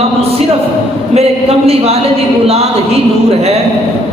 صرف میرے کملی والے دی اولاد ہی نور ہے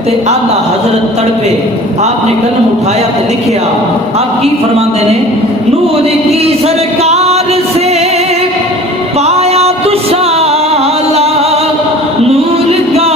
تے آلہ حضرت تڑپے آپ نے قلم اٹھایا تے لکھیا آپ کی فرماندے نے نور کی سرکار سے پایا تشالا نور کا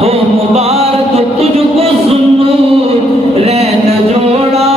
ہو مبارک تجھ کو ذنور رہنا جوڑا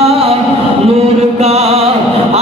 نور کا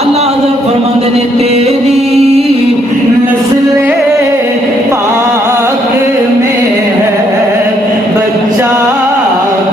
اللہ حضرت فرماندے نے تیری نسل پاک میں ہے بچہ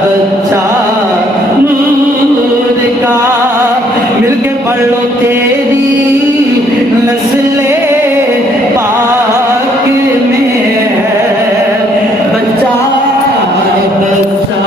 بچہ نور کا مل کے پڑھ لو تیری نسل پاک میں ہے بچہ بچہ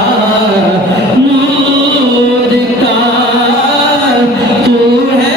نور کا تو ہے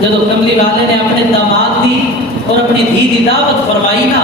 جب کملی والے نے اپنے داماد دی اور اپنی دھی دی دعوت فرمائی نا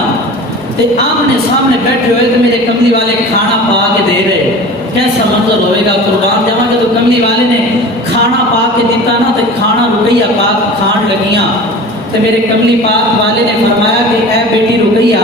تے آمنے سامنے بیٹھے ہوئے تو میرے کملی والے کھانا پا کے دے رہے کیسا منظر ہوئے گا قربان جاواں جب کملی والے نے کھانا پا کے دیتا نا تے کھانا رقیہ پاک کھان لگیاں تے میرے کملی پاک والے نے فرمایا کہ اے بیٹی رقیہ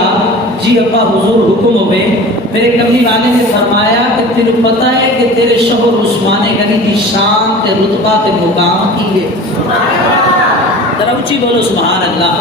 جی ابا حضور حکم ہوئے میرے کملی والے نے فرمایا کہ تیرے پتہ ہے کہ تیرے شوہر عثمان غنی کی شان تے رتبہ تے مقام کی ہے ذرا اونچی بولو سبحان اللہ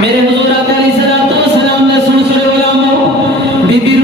میرے حضور آقا علیہ الصلوۃ والسلام نے سن غلامو بی بی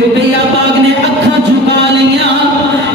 رقیہ پاک نے اکھاں جھکا لیاں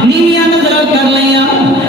نیویاں نظر کر لیاں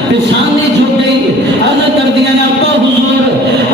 پیشانی جھک گئی عرض کر دیا نا ابا حضور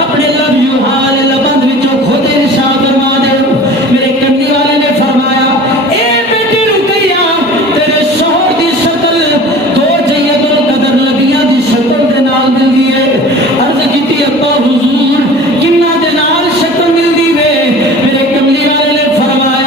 اپنے لب یو حال لبند وچوں خود ارشاد فرما دے میرے کملی والے نے فرمایا اے بیٹی رقیہ تیرے شوہر دی شکل دو جید القدر نبیاں دی شکل دے نال ملدی ہے عرض کیتی ابا حضور کنہ دے نال شکل ملدی وے میرے کملی والے نے فرمایا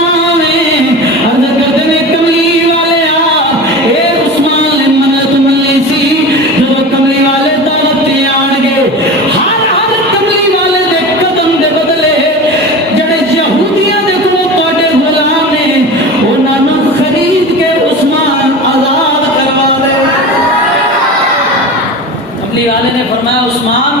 کملی والے نے فرمایا عثمان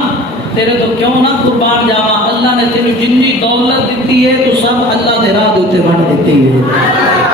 تیرے تو کیوں نہ قربان جاواں، اللہ نے تیری جنی دولت دیتی ہے تو سب اللہ دے راہ دیتے بن دیتی ہے۔